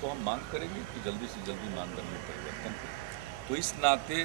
तो हम मांग करेंगे कि जल्दी से जल्दी मानदंड में परिवर्तन हो। तो इस नाते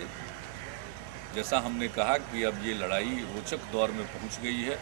जैसा हमने कहा कि अब ये लड़ाई रोचक दौर में पहुंच गई है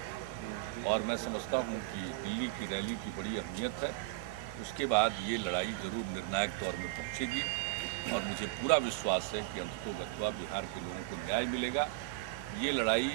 और मैं समझता हूं कि दिल्ली की रैली की बड़ी अहमियत है। उसके बाद ये लड़ाई ज़रूर निर्णायक दौर में पहुंचेगी और मुझे पूरा विश्वास है कि अंततोगत्वा बिहार के लोगों को न्याय मिलेगा। ये लड़ाई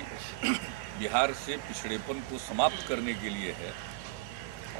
बिहार से पिछड़ेपन को समाप्त करने के लिए है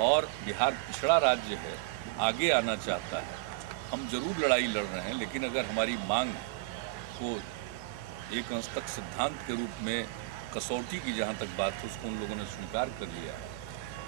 और बिहार पिछड़ा राज्य है, आगे आना चाहता है। हम जरूर लड़ाई लड़ रहे हैं, लेकिन अगर हमारी मांग को एक अंश तक सिद्धांत के रूप में कसौटी की जहाँ तक बात है उसको उन लोगों ने स्वीकार कर लिया है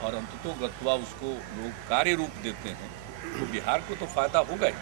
और अंततोगत्वा उसको लोग कार्य रूप देते हैं, तो बिहार को तो फ़ायदा होगा ही,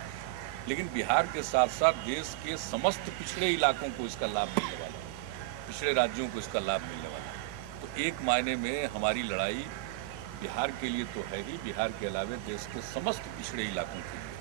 लेकिन बिहार के साथ साथ देश के समस्त पिछड़े इलाकों को इसका लाभ मिलने वाला है, पिछड़े राज्यों को इसका लाभ मिलने वाला है। तो एक मायने में हमारी लड़ाई बिहार के लिए तो है ही, बिहार के अलावे देश के समस्त पिछड़े इलाकों के लिए,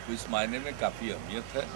तो इस मायने में काफ़ी अहमियत है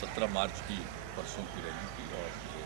17 मार्च की परसों की रैली की। और मुझे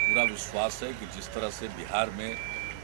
पूरा विश्वास है कि जिस तरह से बिहार में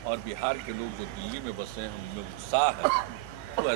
और बिहार के लोग जो दिल्ली में बसे हैं उनमें उत्साह है, तो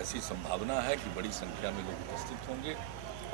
ऐसी संभावना है कि बड़ी संख्या में लोग उपस्थित होंगे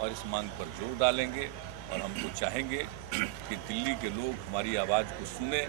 और इस मांग पर जोर डालेंगे। और हम तो चाहेंगे कि दिल्ली के लोग हमारी आवाज़ को सुने,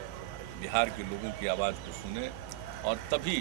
बिहार के लोगों की आवाज़ को सुने, और तभी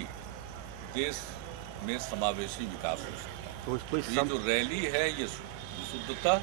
देश में समावेशी विकास हो सकता है। तो ये जो रैली है ये विशुद्धता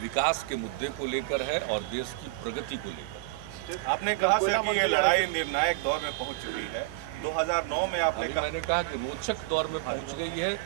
विकास के मुद्दे को लेकर है और देश की प्रगति को लेकर। आपने कहा सर कि ये लड़ाई निर्णायक दौर में पहुंच चुकी है। 2009 में आपने कहा, मैंने कहा कि रोचक दौर में पहुंच गई है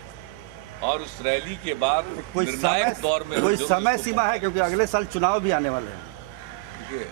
और उस रैली के बाद निर्णायक दौर में कोई समय सीमा है, क्योंकि अगले साल चुनाव भी आने वाले हैं। देखिए,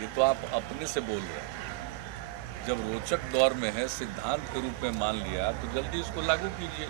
ये तो आप अपने से बोल रहे हैं। जब रोचक दौर में है, सिद्धांत के रूप में मान लिया तो जल्दी इसको लागू कीजिए,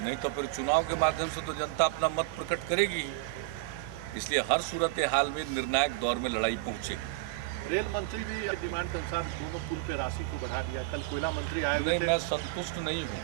नहीं तो फिर चुनाव के माध्यम से तो जनता अपना मत प्रकट करेगी ही। इसलिए हर सूरत हाल में निर्णायक दौर में लड़ाई पहुंचेगी। रेल मंत्री भी डिमांड के अनुसार दोनों पुल पे राशि को बढ़ा दिया। कल कोयला मंत्री आए हुए थे। मैं संतुष्ट नहीं हूं,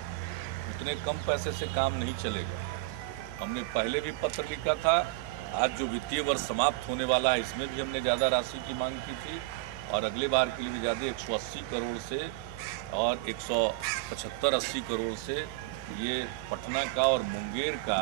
उतने कम पैसे से काम नहीं चलेगा। हमने पहले भी पत्र लिखा था, आज जो वित्तीय वर्ष समाप्त होने वाला है इसमें भी हमने ज़्यादा राशि की मांग की थी और अगले बार के लिए भी ज़्यादा 180 करोड़ से और 175-80 करोड़ से ये पटना का और मुंगेर का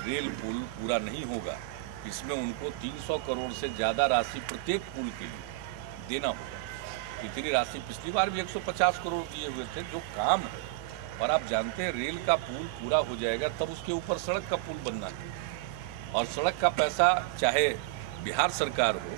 रेल पुल पूरा नहीं होगा। इसमें उनको 300 करोड़ से ज़्यादा राशि प्रत्येक पुल के लिए देना होगा। इतनी राशि पिछली बार भी 150 करोड़ दिए हुए थे, जो काम है। और आप जानते हैं रेल का पुल पूरा हो जाएगा तब उसके ऊपर सड़क का पुल बनना है, और सड़क का पैसा चाहे बिहार सरकार हो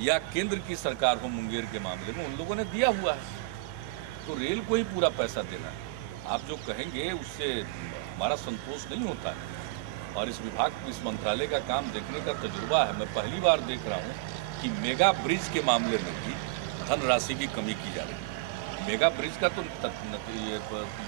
या केंद्र की सरकार हो, मुंगेर के मामले में उन लोगों ने दिया हुआ है, तो रेल को ही पूरा पैसा देना है। आप जो कहेंगे उससे हमारा संतोष नहीं होता है। और इस विभाग, इस मंत्रालय का काम देखने का तजुर्बा है। मैं पहली बार देख रहा हूँ कि मेगा ब्रिज के मामले में भी धनराशि की कमी की जा रही है। मेगा ब्रिज का तो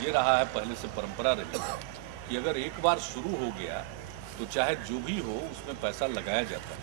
ये रहा है, पहले से परंपरा रही है कि अगर एक बार शुरू हो गया तो चाहे जो भी हो उसमें पैसा लगाया जाता है।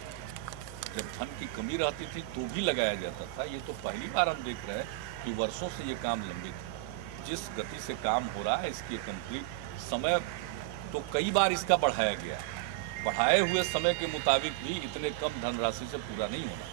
जब धन की कमी रहती थी तो भी लगाया जाता था। ये तो पहली बार हम देख रहे हैं कि वर्षों से ये काम लंबित है। जिस गति से काम हो रहा है इसकी कंप्लीट समय तो कई बार इसका बढ़ाया गया, बढ़ाए हुए समय के मुताबिक भी इतने कम धनराशि से पूरा नहीं होना।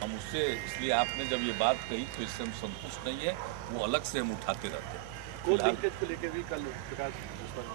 हम उससे, इसलिए आपने जब ये बात कही तो इससे हम संतुष्ट नहीं है, वो अलग से हम उठाते रहते हैं। कोल लिंकेज को लेकर भी कल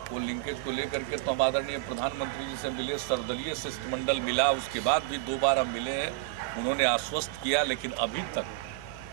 कोल लिंकेज को लेकर के तो हम आदरणीय प्रधानमंत्री जी से मिले, सर्वदलीय शिष्टमंडल मिला, उसके बाद भी 2 बार हम मिले हैं। उन्होंने आश्वस्त किया, लेकिन अभी तक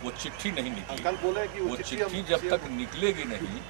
वो चिट्ठी नहीं निकली। कल बोले कि वो चिट्ठी जब तक निकलेगी नहीं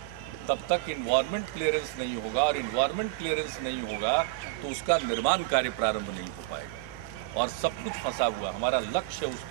तब तक इन्वायरमेंट क्लियरेंस नहीं होगा, और इन्वायरमेंट क्लियरेंस नहीं होगा तो उसका निर्माण कार्य प्रारंभ नहीं हो पाएगा। और सब कुछ फंसा हुआ। हमारा लक्ष्य उस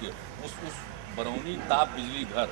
बरौनी ताप बिजली घर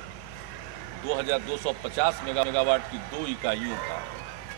2250 मेगावाट की 2 इकाइयों का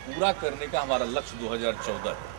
पूरा करने का हमारा लक्ष्य 2014 है।